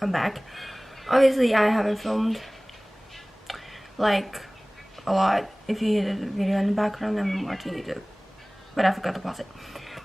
I'm back. Obviously, I haven't filmed like a lot. If you hear the video in the background, I'm watching YouTube, but I forgot to pause it.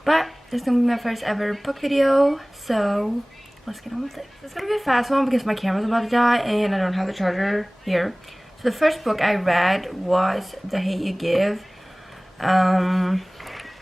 But this is gonna be my first ever book video, so let's get on with it. It's gonna be a fast one because my camera's about to die and I don't have the charger here. So the first book I read was The Hate You Give.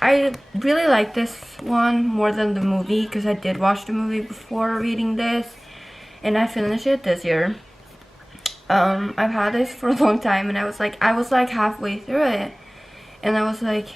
I really like this one more than the movie because I did watch the movie before reading this, and I finished it this year. I've had this for a long time, and I was like halfway through it, and I was like,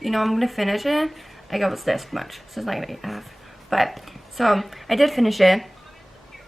you know, I'm gonna finish it. Like I was this much, so it's not gonna half. But so I did finish it.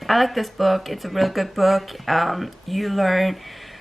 I like this book. It's a really good book. You learn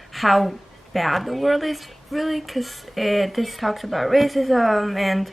how bad the world is really, because this talks about racism and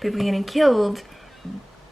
people getting killed,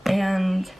and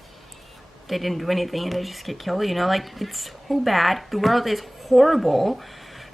they didn't do anything and they just get killed, you know, like it's so bad. The world is horrible.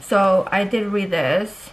So I did read this,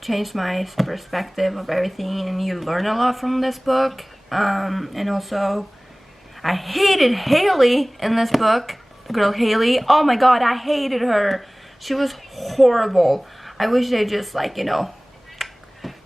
changed my perspective of everything, and you learn a lot from this book. And also I hated Haley in this book. Girl Haley, oh my god, I hated her. She was horrible. I wish they just, like, you know,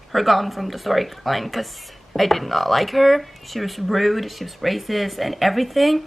her gone from the storyline, because I did not like her. She was rude, she was racist, and everything.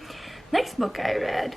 Next book I read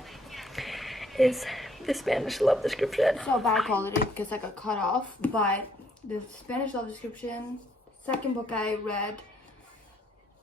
is The Spanish Love Description. So bad quality because I got cut off, but The Spanish Love Description, second book I read,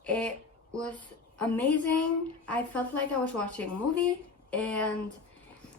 it was amazing. I felt like I was watching a movie, and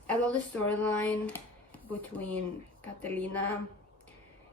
I love the storyline between Catalina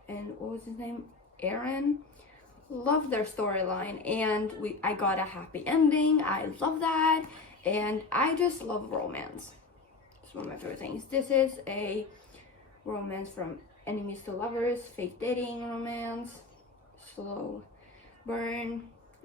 and what was his name? Aaron. Love their storyline, and I got a happy ending. I love that, and I just love romance. It's one of my favorite things. This is a romance from enemies to lovers, fake dating romance, slow burn,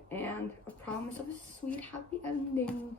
and a promise of a sweet happy ending.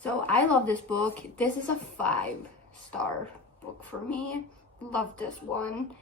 So I love this book. This is a 5-star book for me. Love this one.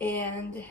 And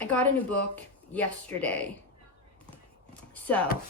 I got a new book yesterday. So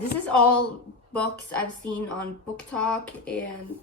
this is all books I've seen on Book Talk and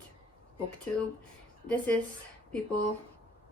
BookTube. This is people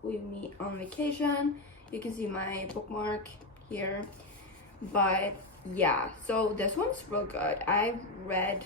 we meet on vacation. You can see my bookmark here. But yeah, so this one's real good. I've read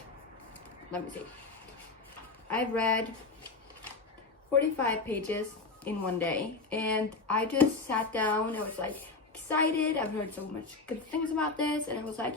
45 pages in one day, and I just sat down. I was like excited. I've heard so much good things about this, and I was like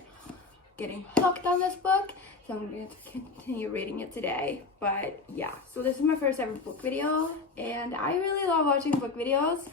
getting hooked on this book, so I'm going to continue reading it today. But yeah, so this is my first ever book video, and I really love watching book videos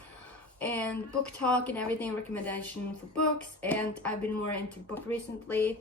and book talk and everything, recommendation for books, and I've been more into book recently,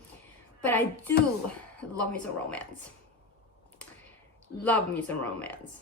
but I do love me some romance. Love me some romance.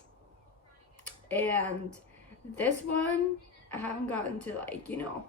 And this one I haven't gotten to, like, you know,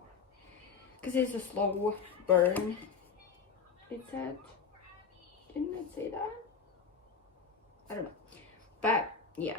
because it's a slow burn. It said, didn't it say that? I don't know. But yeah.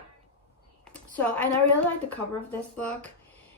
So, and I really like the cover of this book.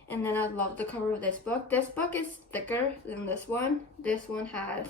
And then I love the cover of this book. This book is thicker than this one. This one has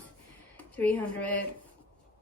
300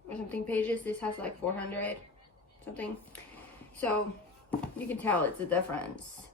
or something pages. This has like 400 something. So you can tell it's a difference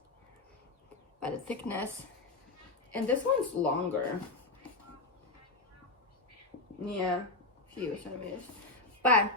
by the thickness. And this one's longer. Yeah, few centimeters. But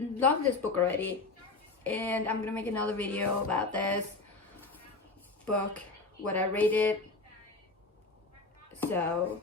love this book already. And I'm gonna make another video about this book, what I rated. So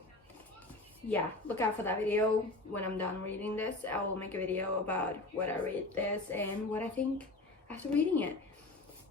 yeah, look out for that video. When I'm done reading this, I will make a video about what I rate this and what I think after reading it,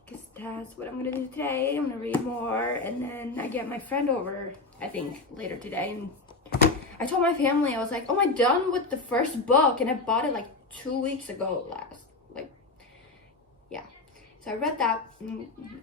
because that's what I'm gonna do today. I'm gonna read more, and then I get my friend over, I think later today. And I told my family, I was like, oh, I'm done with the first book, and I bought it like 2 weeks ago last, like, yeah. So I read that,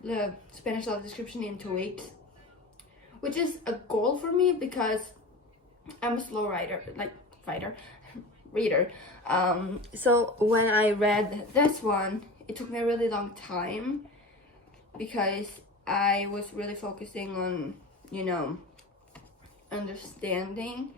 the Spanish Love Description, in 2 weeks, which is a goal for me because I'm a slow reader. So when I read this one, it took me a really long time because I was really focusing on, you know, understanding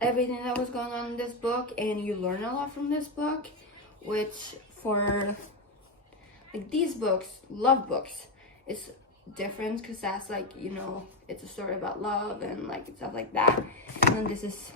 everything that was going on in this book, and you learn a lot from this book, which for like these books, love books, is different because that's like, you know, it's a story about love and like stuff like that. And then this is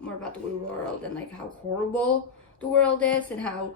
more about the world and like how horrible the world is and how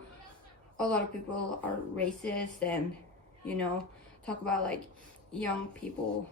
a lot of people are racist and, you know, talk about like young people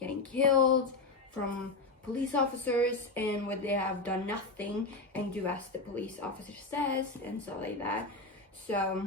getting killed from police officers and when they have done nothing and do as the police officer says and stuff like that. So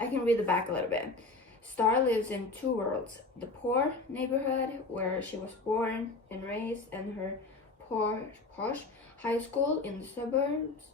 I can read the back a little bit. Star lives in two worlds: the poor neighborhood where she was born and raised and her posh high school in the suburbs.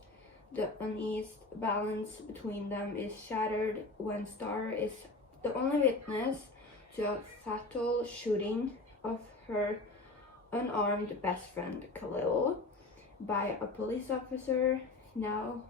The uneasy balance between them is shattered when Star is the only witness to a fatal shooting of her unarmed best friend Khalil by a police officer. Now,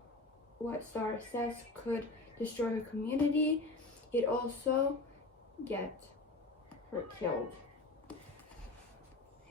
what Star says could destroy her community, it also get her killed.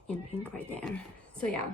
In pink right there. So yeah.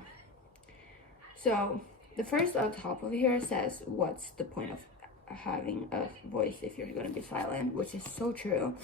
So the first on top of here says, what's the point of having a voice if you're going to be silent, which is so true.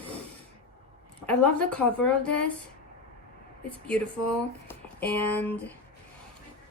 I love the cover of this. It's beautiful. And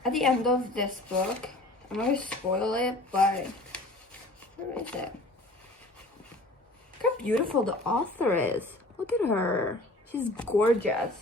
at the end of this book, I'm not going to spoil it, but where is it? Look how beautiful the author is. Look at her. She's gorgeous.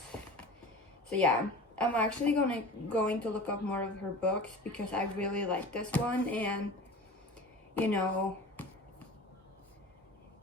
So yeah, I'm actually going to look up more of her books because I really like this one, and you know,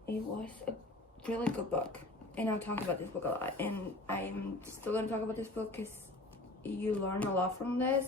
it was a really good book. And I'll talk about this book a lot, and I'm still going to talk about this book because you learn a lot from this.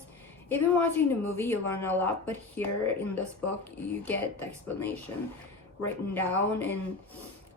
Even watching the movie, you learn a lot, but here in this book, you get the explanation written down, and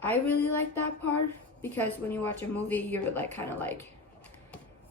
I really like that part because when you watch a movie, you're like kind of like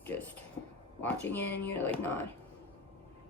just watching it, and you're like not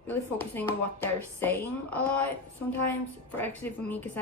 really focusing on what they're saying a lot sometimes. For me, because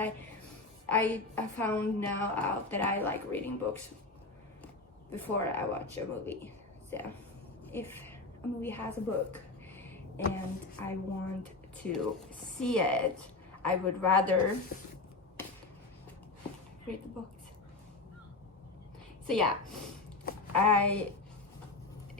I found now out that I like reading books before I watch a movie. So if a movie has a book and I want to see it, I would rather read the books. So yeah, I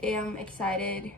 am excited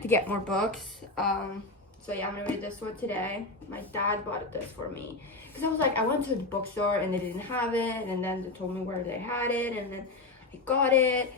to get more books. So yeah, I'm gonna read this one today. My dad bought this for me because I was like, I went to the bookstore and they didn't have it, and then they told me where they had it, and then I got it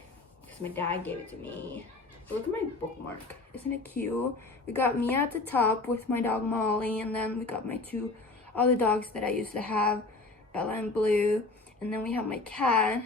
because my dad gave it to me. Look at my bookmark. Isn't it cute? We got Mia at the top with my dog Molly, and then we got my two other dogs that I used to have, Bella and Blue, and then we have my cat,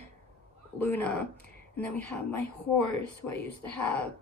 Luna, and then we have my horse who I used to have.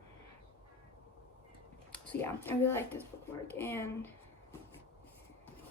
So yeah, I really like this bookmark, and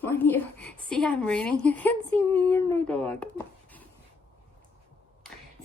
when you see I'm reading, you can see me and my dog.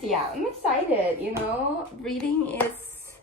So yeah, I'm excited, you know. Reading is,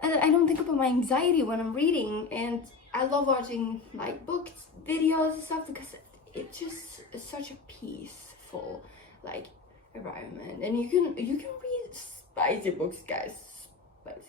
I don't think about my anxiety when I'm reading, and I love watching like books, videos and stuff because it just is such a peaceful like environment, and you can read spicy books, guys. Spicy.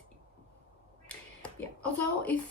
Yeah. Also, if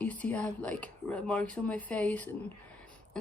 you see I have like red marks on my face and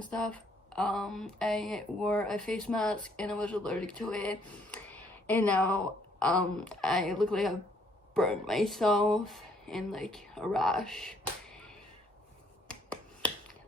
stuff, I wore a face mask and I was allergic to it, and now I look like I've burned myself and like a rash.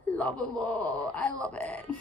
Lovable. I love it.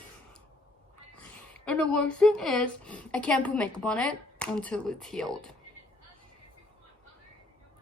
And the worst thing is I can't put makeup on it until it's healed.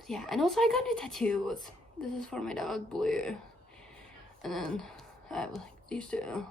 Yeah, and also I got new tattoos. This is for my dog Blue, and then I have like these two.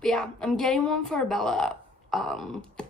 But yeah, I'm getting one for Bella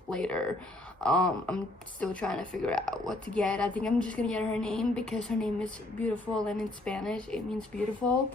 later. I'm still trying to figure out what to get. I think I'm just gonna get her name because her name is beautiful, and in Spanish it means beautiful.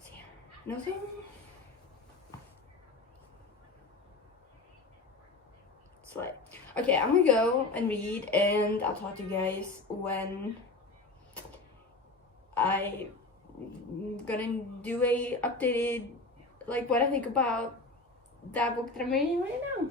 So yeah, no thing. Slay. Okay, I'm gonna go and read, and I'll talk to you guys when I'm gonna do a updated, like what I think about that book that I'm reading right now.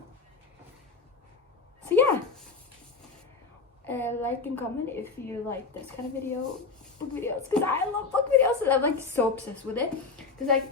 So yeah, like and comment if you like this kind of book videos, because I love book videos, and I'm like so obsessed with it, because like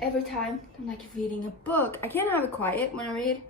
every time I'm like reading a book, I can't have it quiet when I read.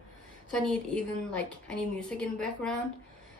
So I need I need music in the background.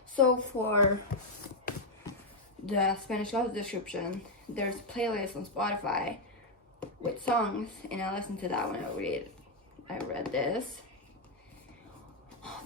So for the Spanish Love description, there's a playlist on Spotify with songs, and I listen to that when I read this.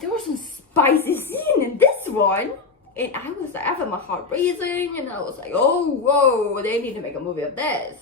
There was some spicy scene in this one, and I felt my heart racing, and I was like, oh, whoa, they need to make a movie of this,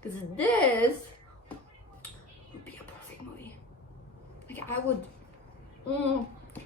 because this would be a perfect movie. Like,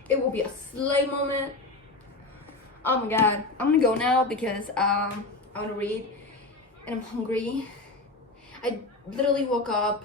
it will be a slay moment. Oh my god, I'm gonna go now because I want to read, and I'm hungry. I literally woke up,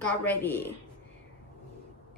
got ready,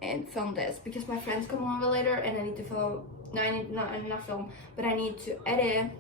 and filmed this because my friends come over later, and I need to film. No, I need not film, but I need to edit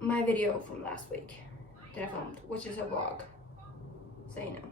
my video from last week that I filmed, which is a vlog. So you know,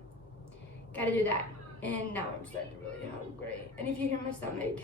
gotta do that. And now I'm starting to really hungry. And if you hear my stomach,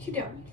you don't.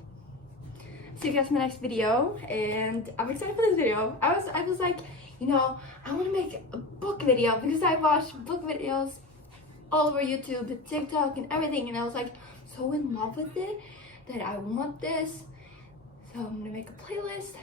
See you guys in my next video, and I'm excited for this video. I was like, you know, I want to make a book video because I watch book videos all over YouTube, TikTok, and everything, and I was like so in love with it that I want this. So I'm gonna make a playlist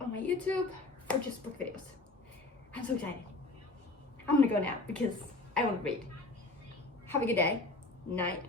on my YouTube for just book videos. I'm so excited. I'm gonna go now because I want to read. Have a good day, night,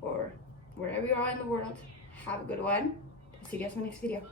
or wherever you are in the world. Have a good one. See you guys in my next video.